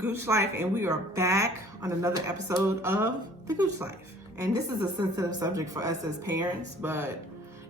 Gooch Life, and we are back on another episode of the Gooch Life. And this is a sensitive subject for us as parents, but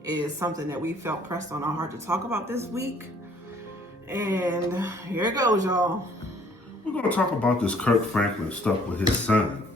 it is something that we felt pressed on our heart to talk about this week. And here it goes, y'all. We're going to talk about this Kirk Franklin stuff with his son.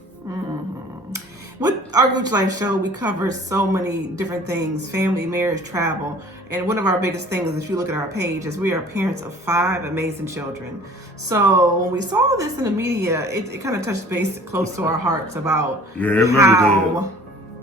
With our Gooch Life show, we cover so many different things: family, marriage, travel. And one of our biggest things, if you look at our page, is we are parents of 5 amazing children. So when we saw this in the media, it kind of touched base close to our hearts about how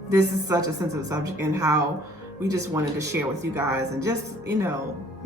this is such a sensitive subject and how we just wanted to share with you guys and just,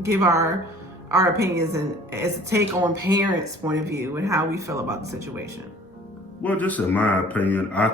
give our opinions and as a take on parents' point of view and how we feel about the situation. Well, just in my opinion, I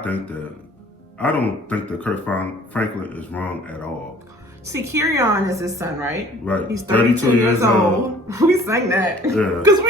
don't think that Kirk Franklin is wrong at all. See, Kerrion is his son, right? Right. He's 32 years old. We sang that. Yeah. Because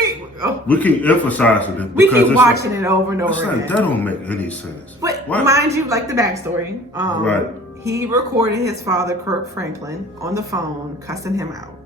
we keep emphasizing it. We keep watching it over and over again. That don't make any sense. But mind you, like the backstory, right. He recorded his father, Kirk Franklin, on the phone, cussing him out.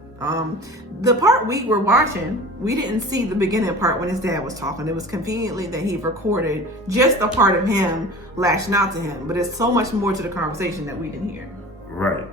The part we were watching, we didn't see the beginning part when his dad was talking. It was conveniently that he recorded just a part of him lashing out to him. But there's so much more to the conversation that we didn't hear. Right.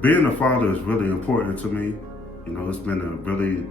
Being a father is really important to me. It's been a really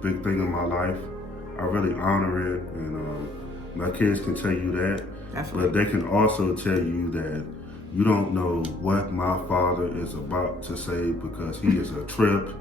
big thing in my life. I really honor it, and my kids can tell you that. Definitely. But they can also tell you that you don't know what my father is about to say because he is a trip.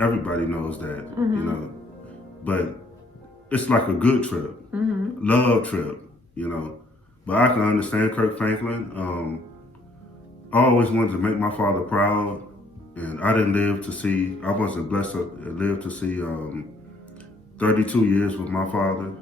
Everybody knows that, but it's like a good trip, love trip, But I can understand Kirk Franklin. I always wanted to make my father proud, and I wasn't blessed to live to see 32 years with my father.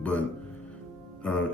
But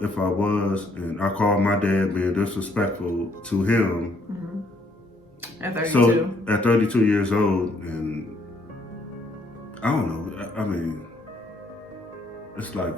if I was, and I called my dad being disrespectful to him. At 32. So at 32 years old, and I don't know, it's like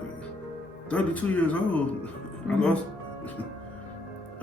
32 years old.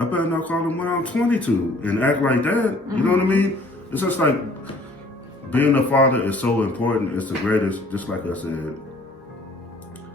I better not call him when I'm 22 and act like that. You know what I mean? It's just like being a father is so important. It's the greatest, just like I said.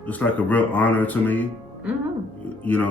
It's like a real honor to me.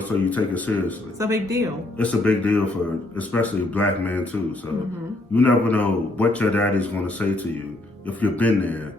So you take it seriously. It's a big deal. It's a big deal for especially black men too. So you never know what your daddy's going to say to you if you've been there.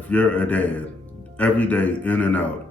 If you're a dad, every day in and out.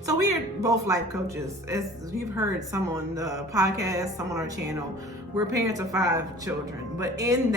So we are both life coaches. As you've heard some on the podcast, some on our channel, we're parents of 5 children. But in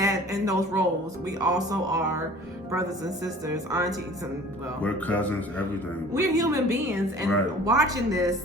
those roles, we also are brothers and sisters, aunties, and we're cousins, everything. We're human beings. And right. Watching this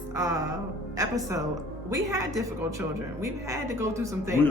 episode, we had difficult children. We've had to go through some things.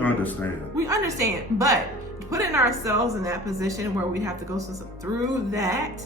We understand. But putting ourselves in that position where we have to go through that,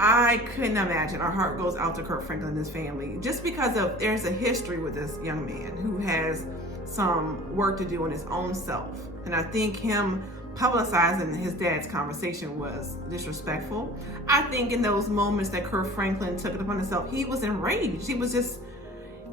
I couldn't imagine. Our heart goes out to Kirk Franklin and his family, just because there's a history with this young man who has some work to do in his own self. And I think him publicizing his dad's conversation was disrespectful. I think in those moments that Kirk Franklin took it upon himself, he was enraged. He was just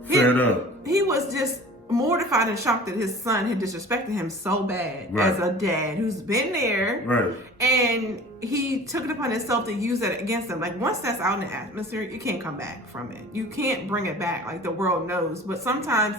fed up. He was just mortified and shocked that his son had disrespected him so bad as a dad who's been there. Right. And he took it upon himself to use that against him. Like, once that's out in the atmosphere, you can't come back from it. You can't bring it back. Like, the world knows. But sometimes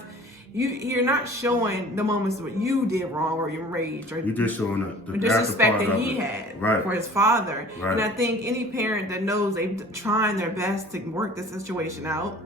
you're not showing the moments what you did wrong or you're enraged or you're just showing the disrespect that he had for his father. Right. And I think any parent that knows they're trying their best to work this situation out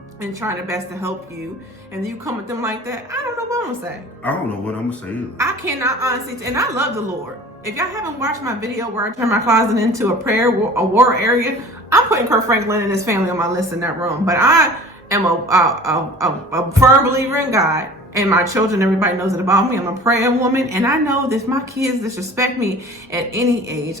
and trying their best to help you, and you come at them like that, I don't know what I'm gonna say. I don't know what I'm gonna say either. I cannot honestly, and I love the Lord. If y'all haven't watched my video where I turn my closet into a war area, I'm putting Kirk Franklin and his family on my list in that room. But I am a firm believer in God, and my children, everybody knows it about me. I'm a praying woman, and I know that if my kids disrespect me at any age,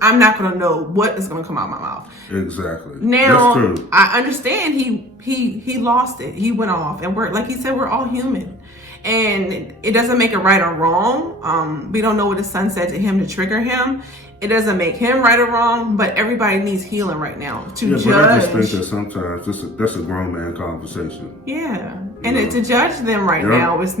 I'm not going to know what is going to come out of my mouth. Exactly. Now, that's true. I understand he lost it. He went off, and like he said, we're all human. And it doesn't make it right or wrong. We don't know what his son said to him to trigger him. It doesn't make him right or wrong, but everybody needs healing right now to judge. But I just think that sometimes that's a grown man conversation. Yeah. And to judge them right now is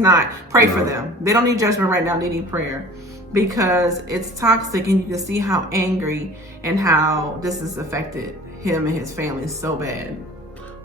not pray for them. They don't need judgment right now. They need prayer. because it's toxic, and you can see how angry and how this has affected him and his family so bad.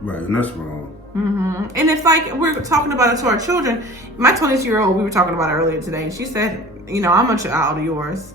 Right, and that's wrong. And it's like we're talking about it to our children. My 22-year-old, we were talking about it earlier today, and she said, I'm a child of yours.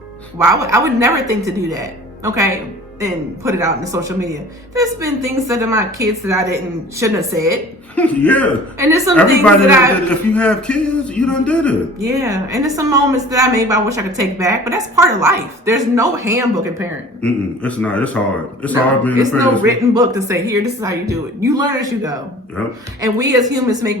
Well, I would never think to do that, okay, and put it out in the social media. There's been things said to my kids that I shouldn't have said. Yeah. And there's some Everybody things that if you have kids, you done did it. Yeah, and there's some moments that I maybe I wish I could take back, but that's part of life. There's no handbook in parenting. It's not. It's hard. It's hard being a parent. It's no written book to say, here, this is how you do it. You learn as you go. Yep. And we as humans make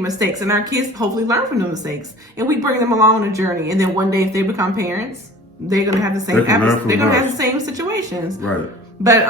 mistakes, and our kids hopefully learn from the mistakes. And we bring them along on a journey. And then one day, if they become parents, they're gonna have the same. They're gonna have the same situations. Right. But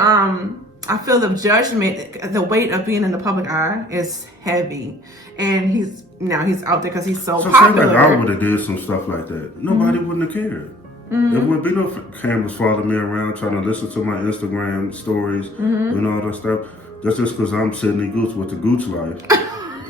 I feel the judgment, the weight of being in the public eye is heavy, and he's out there because he's so popular. Like I would have did some stuff like that. Nobody wouldn't have cared. There wouldn't be no cameras following me around trying to listen to my Instagram stories and all that stuff. That's just because I'm Sidney Gooch with the Gooch life.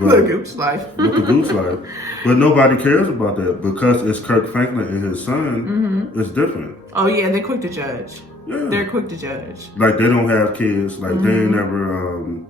The Gooch life. With the Gooch life. But nobody cares about that because it's Kirk Franklin and his son. It's different. Oh yeah, they're quick to judge. Yeah. They're quick to judge. Like they don't have kids. Like they ain't never.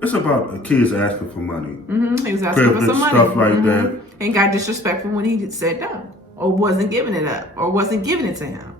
It's about kids asking for money. He was asking for some money. Stuff like that. And got disrespectful when he said no, or wasn't giving it up, or wasn't giving it to him.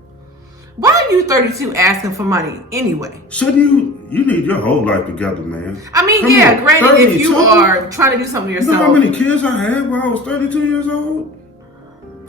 Why are you 32 asking for money anyway? Shouldn't you? You need your whole life together, man. I mean, Come on, granted, 32? if you are trying to do something yourself. You know how many kids I had when I was 32 years old?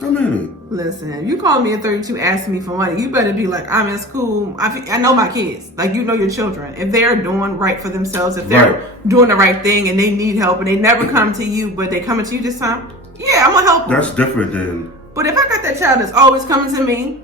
How many? Listen, if you call me at 32 asking me for money, you better be like, I'm in school. I know my kids. Like, you know your children. If they're doing right for themselves, if they're doing the right thing and they need help and they never come to you, but they coming to you this time, I'm going to help them. That's different than... But if I got that child that's always coming to me,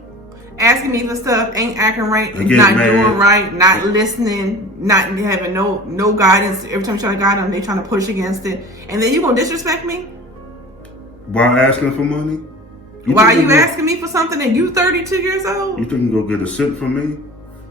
asking me for stuff, ain't acting right, not doing right, not listening, not having no guidance, every time you try to guide them, they trying to push against it, and then you going to disrespect me? While asking for money? Why are you asking me for something and you 32 years old? You think you go get a cent from me?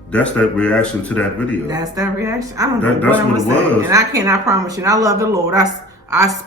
That's that reaction to that video. That's that reaction. I don't know that's what I'm what it gonna say. was. And I cannot promise you. And I love the Lord. I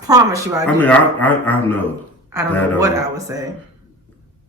promise you I do. I mean, I know. I don't know what I would say.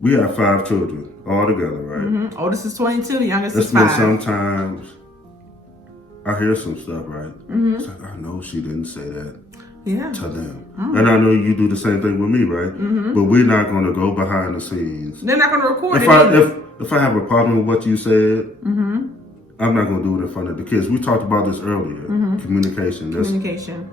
We have 5 children all together, right? Oldest is 22, youngest is 5. Sometimes I hear some stuff, right? It's like, I know she didn't say that. Yeah. To them. And I know you do the same thing with me, right? But we're not going to go behind the scenes. They're not going to record it. If I have a problem with what you said, I'm not going to do it in front of the kids. We talked about this earlier. Communication.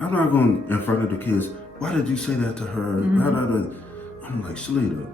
I'm not going in front of the kids. Why did you say that to her? I'm like, Shalita,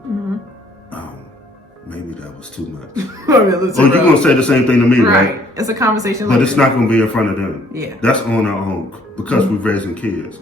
maybe that was too much. You're going to say the same thing to me, right? It's a conversation. But it's not going to be in front of them. Yeah. That's on our own because we're raising kids.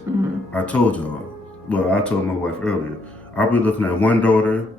I told y'all, I told my wife earlier, I'll be looking at one daughter.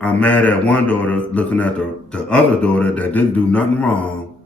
I'm mad at one daughter looking at the other daughter that didn't do nothing wrong,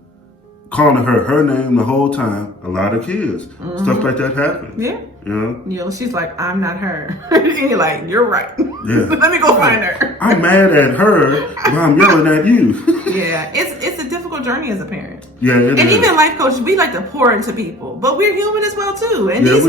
calling her name the whole time. A lot of kids. Stuff like that happens. Yeah. You know? She's like, I'm not her. And you're like, you're right. Yeah. Let me go find her. I'm mad at her, but I'm yelling at you. Yeah. It's a difficult journey as a parent. Yeah, it and is. Even life coaches, we like to pour into people, but we're human as well too. And these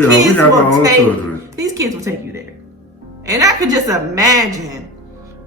kids will take you there. And I could just imagine.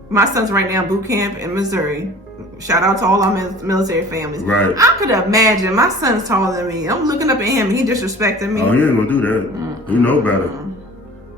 My son's right now in boot camp in Missouri. Shout out to all our military families. Right. I could imagine my son's taller than me. I'm looking up at him and he disrespecting me. Oh, you ain't gonna do that. You know better.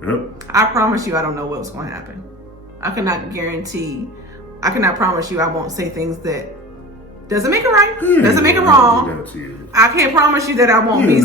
Yep. I promise you I don't know what's going to happen. I cannot promise you I won't say things that doesn't make it right, doesn't make it wrong. I can't promise you that I won't be...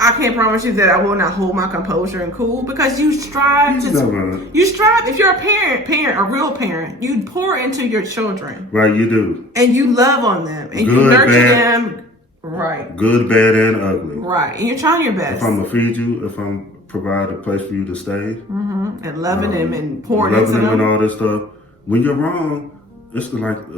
I can't promise you that I will not hold my composure and cool because you strive to. You strive. If you're a a real parent, you pour into your children. Right, you do. And you love on them and you nurture them. Right. Good, bad, and ugly. Right, and you're trying your best. If I'm gonna feed you, if I'm provide a place for you to stay, and loving them and pouring into them and all this stuff. When you're wrong, it's like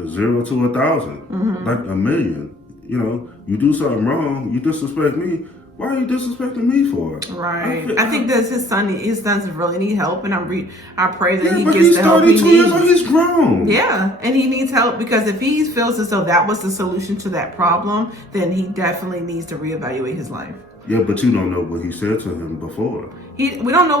0 to 1,000, like a million. You know, you do something wrong, you disrespect me. Why are you disrespecting me for it? Right. I think that his sons really need help, and I pray that he gets the help he needs. Years old, he's grown. Yeah, and he needs help because if he feels as though that was the solution to that problem, then he definitely needs to reevaluate his life. Yeah, but you don't know what he said to him before. We don't know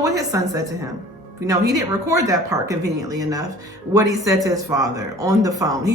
what his son said to him. You know, he didn't record that part conveniently enough. What he said to his father on the phone.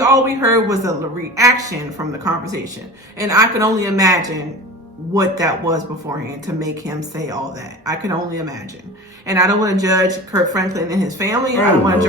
All we heard was a reaction from the conversation. And I can only imagine what that was beforehand to make him say all that. I can only imagine. And I don't want to judge Kirk Franklin and his family. I don't want to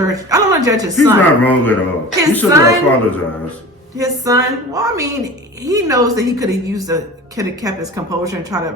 judge his son. He's not wrong at all. He should have apologized. His son, well, I mean, he knows that he could have kept his composure and try to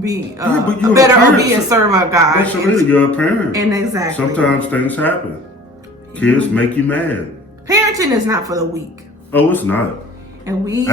be a better obedient servant of God. That's you're a parent. And exactly. Sometimes things happen. Kids make you mad. Parenting is not for the weak. Oh, it's not. And we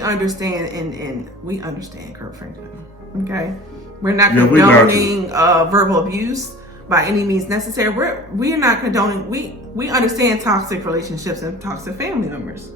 understand and we understand Kirk Franklin. Okay? We're not condoning verbal abuse by any means necessary. We're not condoning we understand toxic relationships and toxic family members.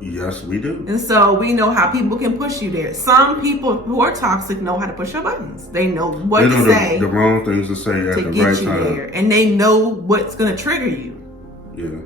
Yes, we do. And so we know how people can push you there. Some people who are toxic know how to push your buttons. They know what to say. The wrong things to say at the right time. There. And they know what's going to trigger you. Yeah.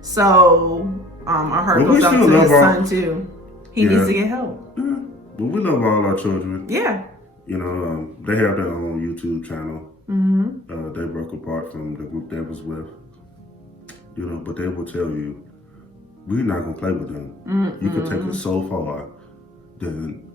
So our heart goes out to his son too. He needs to get help. Yeah. But we love all our children. Yeah. You know, they have their own YouTube channel. Mm-hmm. They broke apart from the group they was with. You know, but they will tell you, we're not going to play with them. Mm-hmm. You can take it so far, then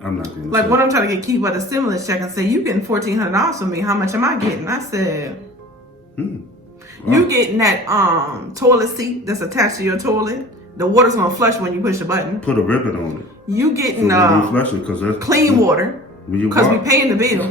I'm not going to like when I'm trying to keep a stimulus check and say, you getting $1,400 from me, how much am I getting? I said, you getting that toilet seat that's attached to your toilet. The water's going to flush when you push the button. Put a ribbon on it. You getting clean water. Because we paying the bill.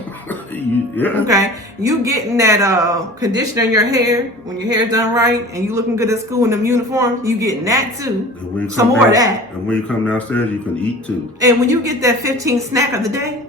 Yeah. Okay. You getting that conditioner in your hair when your hair's done right and you looking good at school in them uniforms. You getting that too. Some more of that. And when you come downstairs, you can eat too. And when you get that 15th snack of the day,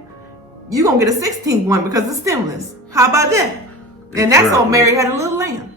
you gonna get a 16th one because it's stimulus. How about that? And that's how Mary had a little lamb.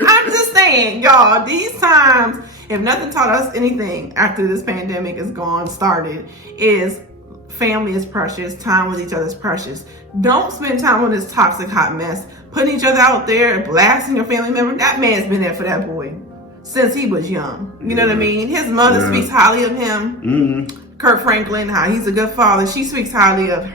I'm just saying, y'all, these times, if nothing taught us anything after this pandemic is started, is family is precious, time with each other is precious. Don't spend time on this toxic hot mess, putting each other out there, blasting your family member. That man's been there for that boy since he was young. You know what I mean? His mother speaks highly of him. Mm-hmm. Kirk Franklin, how he's a good father. He speaks highly of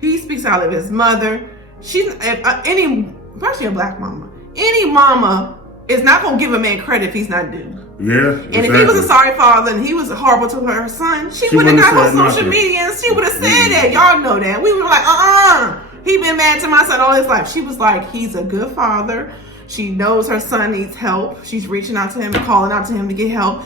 his mother. Especially a black mama. Any mama is not going to give a man credit if he's not due. Yeah. And if he was a sorry father and he was horrible to her son, she wouldn't have got on social media and she would have said that. Y'all know that. We were like, he been mad to my son all his life. She was like, he's a good father. She knows her son needs help. She's reaching out to him and calling out to him to get help.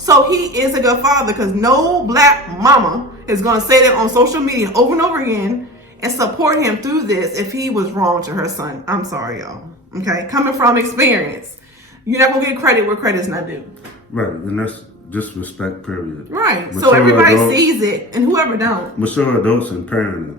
So he is a good father because no black mama is going to say that on social media over and over again and support him through this if he was wrong to her son. I'm sorry, y'all. Okay? Coming from experience. You're not going to get credit where credit's not due. Right, and that's disrespect, period. Right, mature so everybody sees it, and whoever don't. Mature adults in parenting,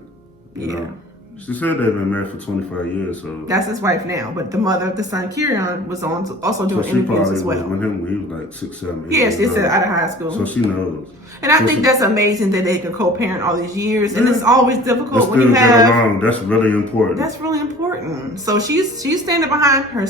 you know. She said they've been married for 25 years, so... That's his wife now, but the mother of the son, Kerrion, was also doing interviews as well. She probably was with him when he was like 6, 7, 8 Yes, they said out of high school. So she knows. And I think that's amazing that they can co-parent all these years, and it's always difficult when you have... Get along. That's really important. That's really important. So she's standing behind her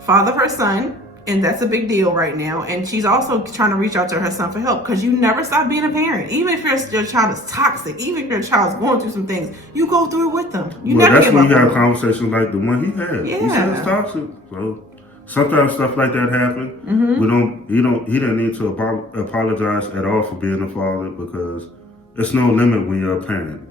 father of her son, and that's a big deal right now. And she's also trying to reach out to her son for help because you never stop being a parent. Even if your child is toxic, even if your child's going through some things, you go through it with them. You never give up. That's when you have conversations like the one he had. Yeah. He said it's toxic. So sometimes stuff like that happen. Mm-hmm. He didn't need to apologize at all for being a father because it's no limit when you're a parent.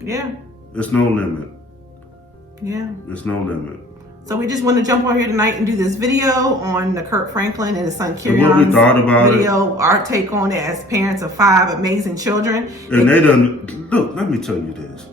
Yeah. It's no limit. Yeah. It's no limit. So we just want to jump on here tonight and do this video on the Kirk Franklin and his son Kerrion's what we thought about video, our take on it as parents of 5 amazing children. And they done, look, let me tell you this.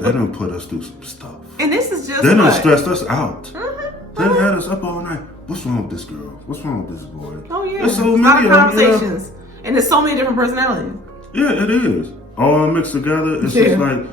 They done put us through some stuff. And this is just They done stressed us out. Mm-hmm. They had us up all night. What's wrong with this girl? What's wrong with this boy? Oh yeah, there's so a lot many of conversations. And there's so many different personalities. Yeah, it is. All mixed together. It's just like,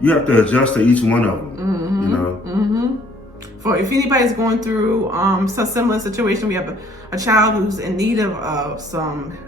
you have to adjust to each one of them, you know? Mm-hmm. For if anybody's going through some similar situation, we have a child who's in need of has some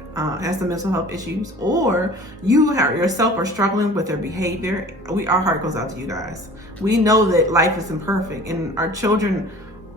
mental health issues, or you yourself are struggling with their behavior, our heart goes out to you guys. We know that life isn't perfect, and our children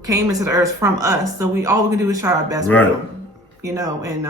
came into the earth from us, so all we can do is try our best with them, you know, and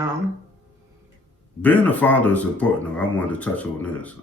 being a father is important, though. I wanted to touch on this.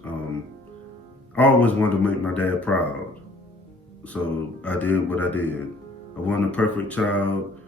I always wanted to make my dad proud. So I did what I did. I wasn't a perfect child.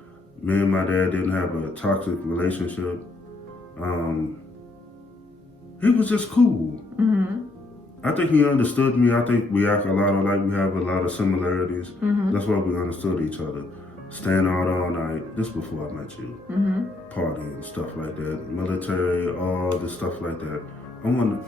Me and my dad didn't have a toxic relationship. He was just cool. Mm-hmm. I think he understood me. I think we act a lot alike. We have a lot of similarities. Mm-hmm. That's why we understood each other. Staying out all night. This before I met you. Mm-hmm. Partying, stuff like that. Military, all this stuff like that. I want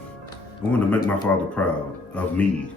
to make my father proud of me.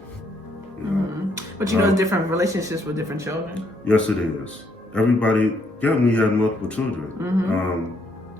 You know? Mm-hmm. But you know, it's different relationships with different children. Yes, it is. Everybody, we have multiple children. Mm-hmm.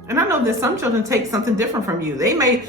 And I know that some children take something different from you. You may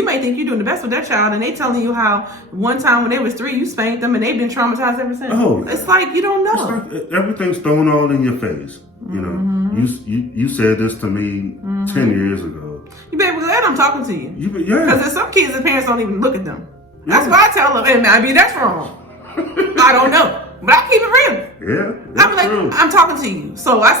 think you're doing the best with their child, and they telling you how one time when they was 3, you spanked them, and they've been traumatized ever since. Oh, it's like you don't know. It's like everything's thrown all in your face. You know, you said this to me 10 years ago. You better be glad I'm talking to you. Yeah. Because there's some kids, the parents don't even look at them. That's why I tell them, and maybe that's wrong. I don't know. But I keep it real. Yeah. I'm like, true. I'm talking to you. So I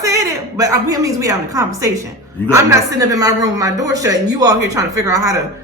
said it, but it means we having a conversation. I'm not sitting up in my room with my door shut and you all here trying to figure out how to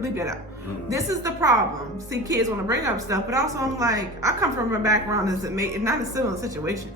leave that out. This is the problem. See, kids want to bring up stuff, but also I'm like, I come from a background that's not a similar situation.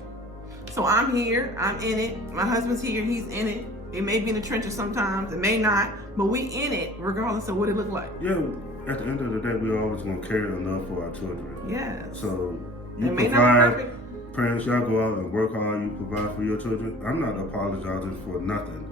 So I'm here, I'm in it. My husband's here, he's in it. It may be in the trenches sometimes, it may not, but we in it regardless of what it look like. Yeah. At the end of the day, we always want to carry the love for our children. Yes. So you it may not be provide. Parents, y'all go out and work hard. You provide for your children. I'm not apologizing for nothing.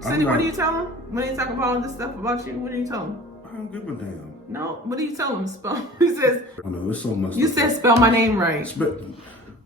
Cindy, what do you tell them when they talk about all this stuff about you? What do you tell them? I don't give a damn. No, what do you tell them? Spell. He says. I know it's so much. You said spell my name right.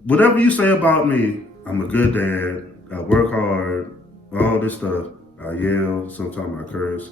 Whatever you say about me, I'm a good dad. I work hard. All this stuff. I yell. Sometimes I curse.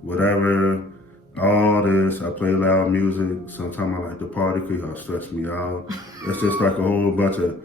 Whatever. All this, I play loud music. Sometimes I like to party because y'all stress me out. It's just like a whole bunch of,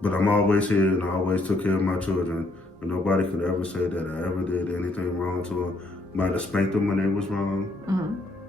but I'm always here and I always took care of my children. And nobody could ever say that I ever did anything wrong to them. Might have spanked them when they was wrong.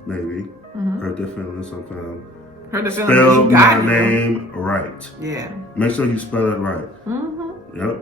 Maybe. Hurt their feelings sometimes. Hurt their feelings. Spell my name right. Yeah. Make sure you spell it right. Yep.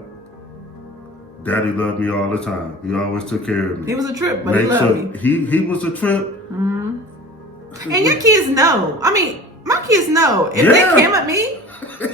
Daddy loved me all the time. He always took care of me. He was a trip, but he loved me. He was a trip. And your kids know. I mean, my kids know. If they came at me,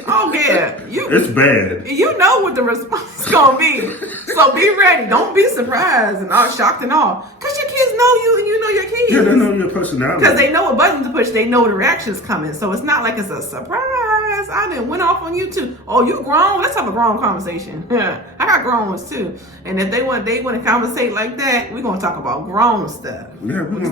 oh yeah, it's bad. You know what the response is gonna be. So be ready. Don't be surprised and all shocked and all. Because your kids know you and you know your kids. Yeah, they know your personality. Because they know what button to push. They know the reaction is coming. So it's not like it's a surprise. I done went off on you too. Oh, you grown? Let's have a grown conversation. I got grown ones too. And if they want to conversate like that, we're gonna talk about grown stuff. Yeah, there's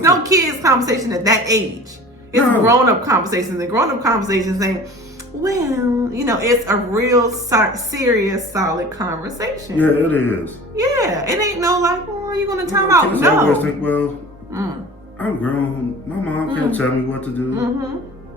no kids conversation at that age. It's grown up conversations. And grown up conversations ain't, well, it's a real serious, solid conversation. Yeah, it is. Yeah, it ain't no like, oh, you're gonna time out. Kids No. always think, well, I'm grown. My mom can't tell me what to do.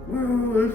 Well,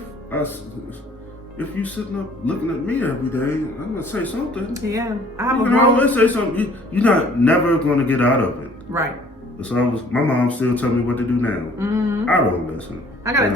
if you sitting up looking at me every day, I'm gonna say something. Yeah, I can always say something. You're not never gonna get out of it. Right. So my mom still tell me what to do now. I don't listen. I got a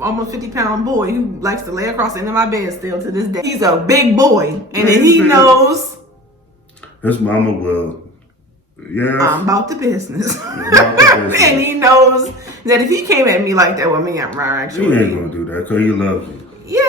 almost 50-pound boy who likes to lay across the end of my bed still to this day. He's a big boy, and then he knows. His mama will. Yes. I'm about the business. And he knows that if he came at me like that with me, I'm right. Actually, you ain't gonna do that because he loves you. Yeah,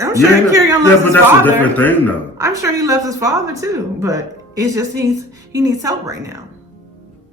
I'm sure Kerrion loves his father. Yeah, but that's a different thing, though. I'm sure he loves his father too, but it's just he needs help right now.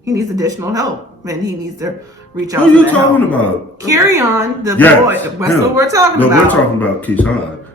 He needs additional help, and he needs to reach out. Who are you talking about? Kerrion, the boy. That's what we're talking about. No, we're talking about Keyshawn.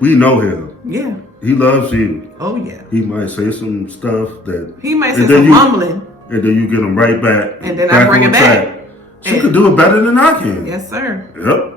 We know him. Yeah. He loves you. Oh yeah. He might say some stuff that he might say some mumbling, and then you get him right back, and then I bring it back. She could do it better than I can. Yes, sir. Yep.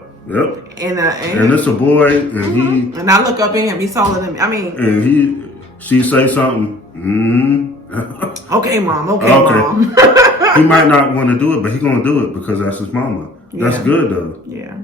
And it's a boy, and and I look up at him. He's taller than me. I mean, and she say something. Okay, mom. Okay, mom. He might not want to do it, but he gonna do it because that's his mama. That's good though. Yeah.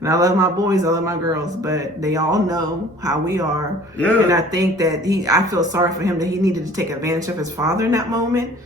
And I love my boys, I love my girls, but they all know how we are. Yeah. And I think that I feel sorry for him that he needed to take advantage of his father in that moment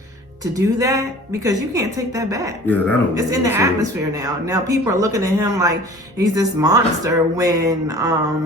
to do that because you can't take that back. Yeah, that don't. It's in the atmosphere now. Now people are looking at him like he's this monster when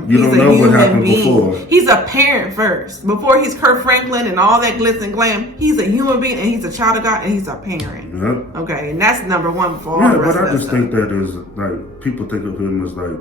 you he's don't a know what human happened being. before. He's a parent first. Before he's Kirk Franklin and all that glitz and glam, he's a human being and he's a child of God and he's a parent. Yep. Okay, and that's number one before all the rest but of I that just stuff. think that is like people think of him as like,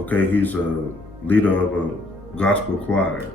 okay, he's a leader of a gospel choir.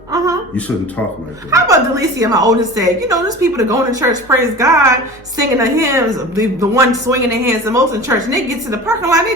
You shouldn't talk like that. How about Delicia, my oldest, said, there's people that go into church, praise God, singing the hymns, the one swinging their hands the most in church, and they get to the parking lot, they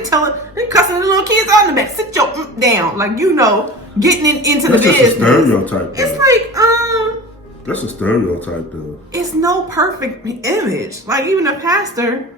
cussing the little kids out in the back, sit your down, like, getting into the business. That's a stereotype. It's like, that's a stereotype, though. It's no perfect image. Like, even a pastor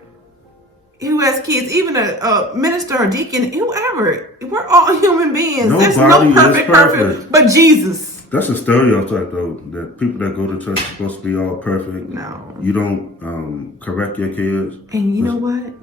who has kids, even a minister or deacon, whoever, we're all human beings. There's no perfect, but Jesus. That's a stereotype, though, that people that go to church are supposed to be all perfect. No. You don't correct your kids. And you know what?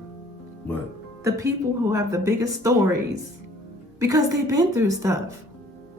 What? The people who have the biggest stories, because they've been through stuff.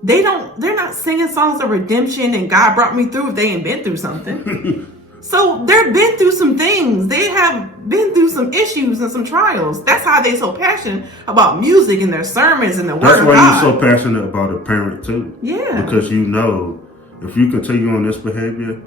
They're not singing songs of redemption and God brought me through if they ain't been through something. So they've been through some things. They have been through some issues and some trials. That's how they're so passionate about music and their sermons and the word of God. That's why you're so passionate about a parent too. Yeah. Because if you continue on this behavior,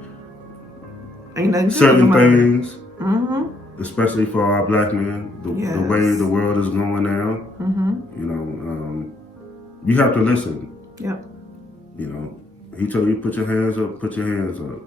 ain't certain things, especially for our black men, the way the world is going now, you have to listen. Yep. He told you put your hands up, put your hands up.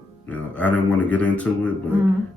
I didn't want to get into it, but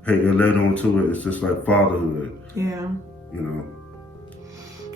hey, it led on to it. It's just like fatherhood. Yeah.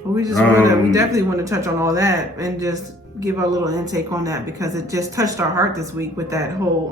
Well, we definitely want to touch on all that and just give a little intake on that because it just touched our heart this week with that whole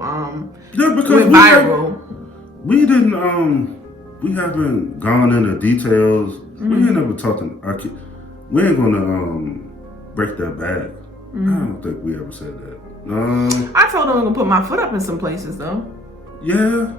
because went viral. We haven't gone into details. We ain't never talking. We ain't gonna break that back. I don't think we ever said that. I told him I'm gonna put my foot up in some places though. Yeah,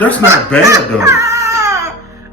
that's not bad though.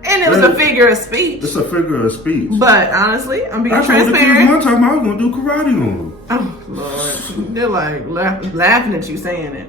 And it was a figure of speech. It's a figure of speech. But honestly, I'm being transparent. transparent. I told the kids one time I was gonna do karate on them. Oh Lord, they're like laughing at you saying it.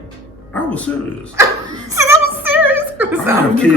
I was serious. So that was serious. I have kids.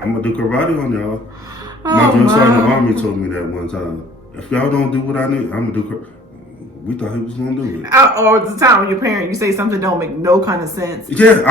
I'm gonna do karate on y'all. My drill sergeant in the army told me that one time. If y'all don't do what I need, I'm gonna do karate. We thought he was gonna do it. Or the time when your parent, you say something don't make no kind of sense. Yeah,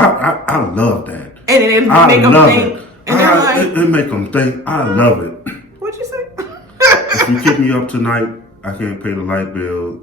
I love that. And it make them think. And they're like, it make them think. I love it. What'd you say? If you kick me up tonight, I can't pay the light bill.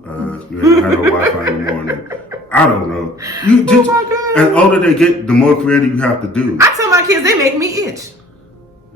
You ain't have no Wi-Fi in the morning. I don't know. Oh my God. And the older they get, the more creative you have to do. I tell my kids they make me itch.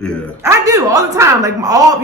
Yeah. I do all the time. Like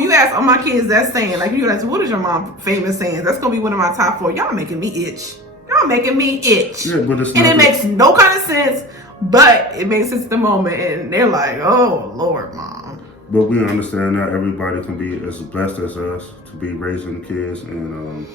you ask all my kids that saying. Like you ask, what is your mom famous saying? That's gonna be one of my top 4. Y'all making me itch. Y'all making me itch. Yeah, but it's and it makes no kind of sense, but it makes sense at the moment. And they're like, oh Lord, Mom. But we understand that everybody can be as blessed as us to be raising kids. And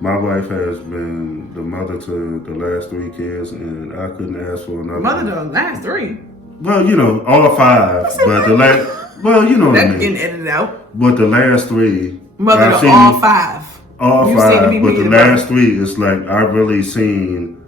my wife has been the mother to the last 3 kids, and I couldn't ask for another. Mother to the last 3. Well, all 5, but the last, what I mean. That's getting edited out. But the last 3, mother to all 5. All 5, but the last 3, it's like I really seen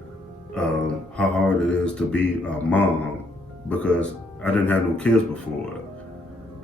how hard it is to be a mom because I didn't have no kids before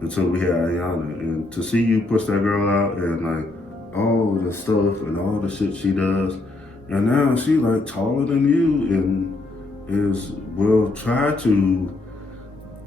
until we had Ayana, and to see you push that girl out and like all the stuff and all the shit she does, and now she like taller than you and will try to.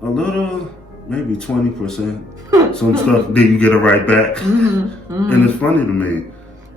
A little, maybe 20%. Some stuff, then you get it right back. And it's funny to me.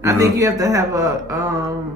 I think you have to have a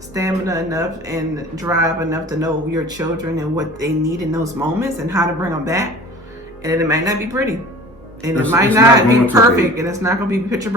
stamina enough and drive enough to know your children and what they need in those moments and how to bring them back. And it might not be pretty. And it might not be perfect. And it's not going to be picture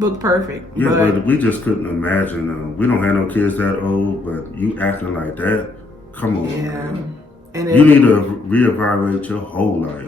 book perfect. Yeah, but we just couldn't imagine. We don't have no kids that old, but you acting like that? Come on, man. And you need to reevaluate your whole life.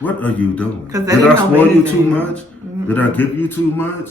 What are you doing? Did I spoil you too much? Did I give you too much?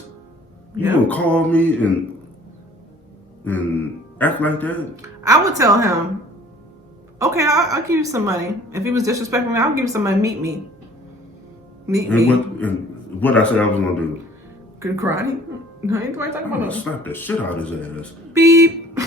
You gonna call me and act like that? I would tell him, okay, I'll give you some money. If he was disrespecting me, I'll give you some money. Meet me. And what I said I was gonna do? Good karate. No, ain't talking about I'm gonna slap the shit out of his ass. Beep.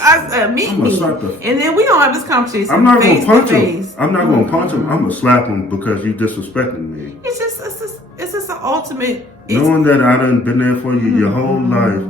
Meet I'm me. And then we don't have this conversation. I'm not face gonna punch to him. face. I'm not gonna punch him. I'm gonna slap him because you disrespecting me. It's just the ultimate. Knowing that I done been there for you your whole life.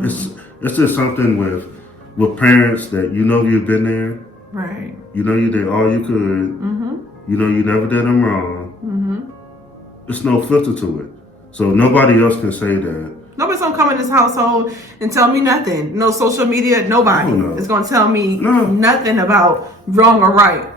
It's just something with parents that you know you've been there. Right. You know you did all you could. You know you never did them wrong. There's no filter to it. So nobody else can say that. Nobody's gonna come in this household and tell me nothing. No social media, nobody is gonna tell me nothing about wrong or right.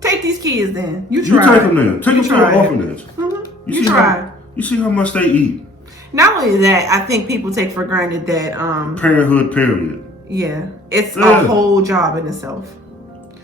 Take these kids then. You try. You take them then. Take them to an orphanage. You try. You see how much they eat. Not only that, I think people take for granted that parenthood, period. Yeah. It's a whole job in itself.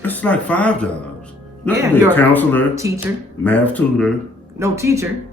It's like 5 jobs. You're a counselor, teacher, math tutor. No, teacher.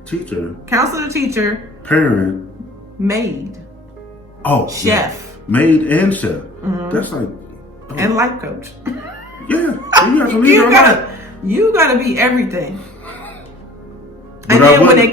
Counselor, teacher. Parent. Maid. Oh, chef. Yeah. Maid and chef. That's like. And life coach. Yeah. You have to lead your life. You gotta be everything. And then when your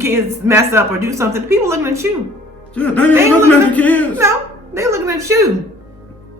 kids mess up or do something, people looking at you. Yeah, they ain't looking at the kids. No, they looking at you.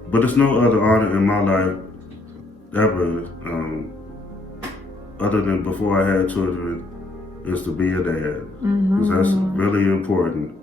But there's no other honor in my life ever, other than before I had children, is to be a dad. Because that's really important.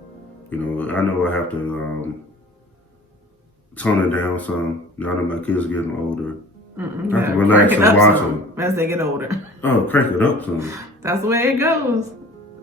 You know, I know I have to tone it down some now that my kids are getting older. I can relax and watch them as they get older. Oh, crank it up some. That's the way it goes.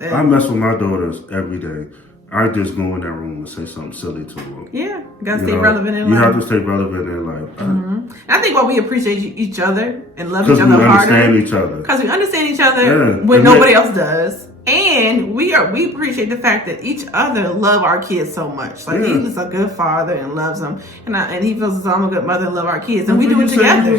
I mess with my daughters every day. I just go in that room and say something silly to them. Yeah, you gotta stay relevant in life. You have to stay relevant in life. I think why we appreciate each other and love each other harder. Because we understand each other when nobody else does. And we appreciate the fact that each other love our kids so much. Like he's a good father and loves them, and he feels as though I'm a good mother and love our kids, and we do it together.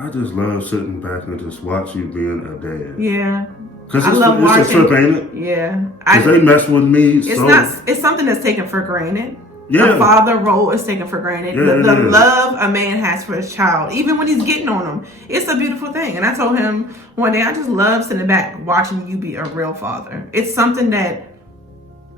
I just love sitting back and just watch you being a dad. Yeah. Because it's a trip, ain't it? Yeah. Because they mess with me. It's something that's taken for granted. Yeah. The father role is taken for granted. Yeah, the love a man has for his child, even when he's getting on them, it's a beautiful thing. And I told him one day, I just love sitting back watching you be a real father. It's something that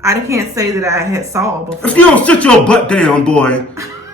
I can't say that I had saw before. If you don't sit your butt down, boy,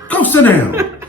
go sit down.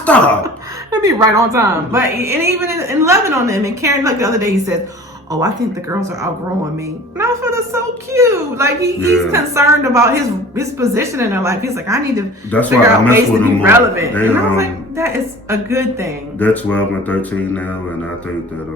Stop. Let me right on time. But and even in loving on them, and Kerrion, like the other day, he said, "Oh, I think the girls are outgrowing me." And I feel that's so cute. Like he's concerned about his position in their life. He's like, I need to figure out ways to be relevant. And I was like, that is a good thing. They're 12 and 13 now, and I think that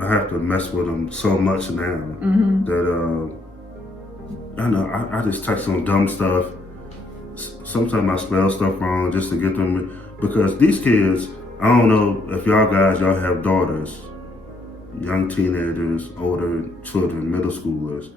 I have to mess with them so much now that I know I just text them dumb stuff. Sometimes I spell stuff wrong just to get them, because these kids, I don't know if y'all have daughters, young teenagers, older children, middle schoolers.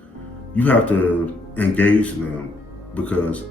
You have to engage them because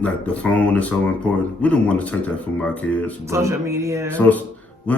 like the phone is so important. We don't want to take that from our kids. Social media. We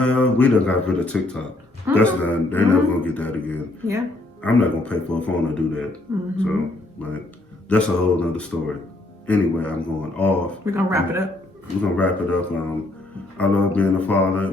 done got rid of TikTok. That's done. They're never gonna get that again. Yeah. I'm not gonna pay for a phone to do that. So, but that's a whole nother story. Anyway, I'm going off. We're gonna wrap it up. We're gonna wrap it up. I love being a father.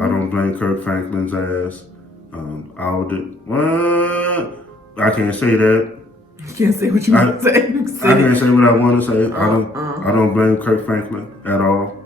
I don't blame Kirk Franklin's ass. I can't say that. You can't say what you want to say. I can't say what I want to say. I don't blame Kirk Franklin at all.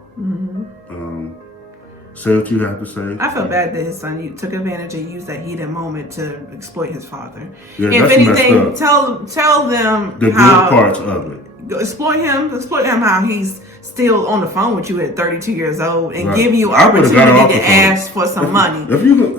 Say what you have to say. I feel bad that his son took advantage and used that heated moment to exploit his father. Yeah, if anything, tell them the good parts of it. Exploit him how he's still on the phone with you at 32 years old and give you opportunity to ask for some money.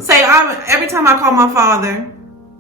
Say, every time I call my father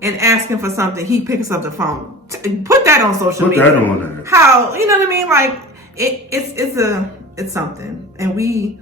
and ask him for something, he picks up the phone. Put that on social media. Put that on there. How, you know what I mean? Like it's something, and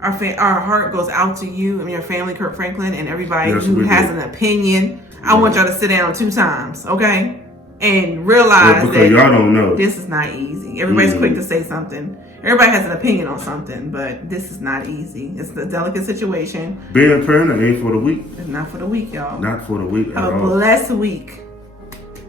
our heart goes out to you and your family, Kirk Franklin, and everybody who has an opinion. I want y'all to sit down 2 times, okay? And realize that y'all don't know. This is not easy. Everybody's quick to say something. Everybody has an opinion on something, but this is not easy. It's a delicate situation. Being a parent ain't for the weak. It's not for the weak, y'all. Not for the weak at all. Have a blessed week.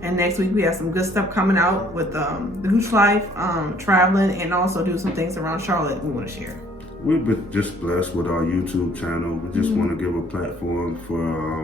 And next week we have some good stuff coming out with the Gooch life, traveling, and also do some things around Charlotte we want to share. We've been just blessed with our YouTube channel. We just want to give a platform for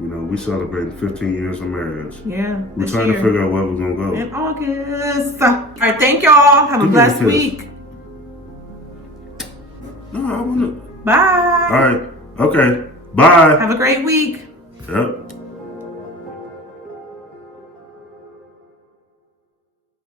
You know, we celebrating 15 years of marriage. Yeah. We're trying to figure out where we're going to go. In August. All right, thank y'all. Have a blessed week. No, I want to. Bye. All right. Okay. Bye. Have a great week. Yep.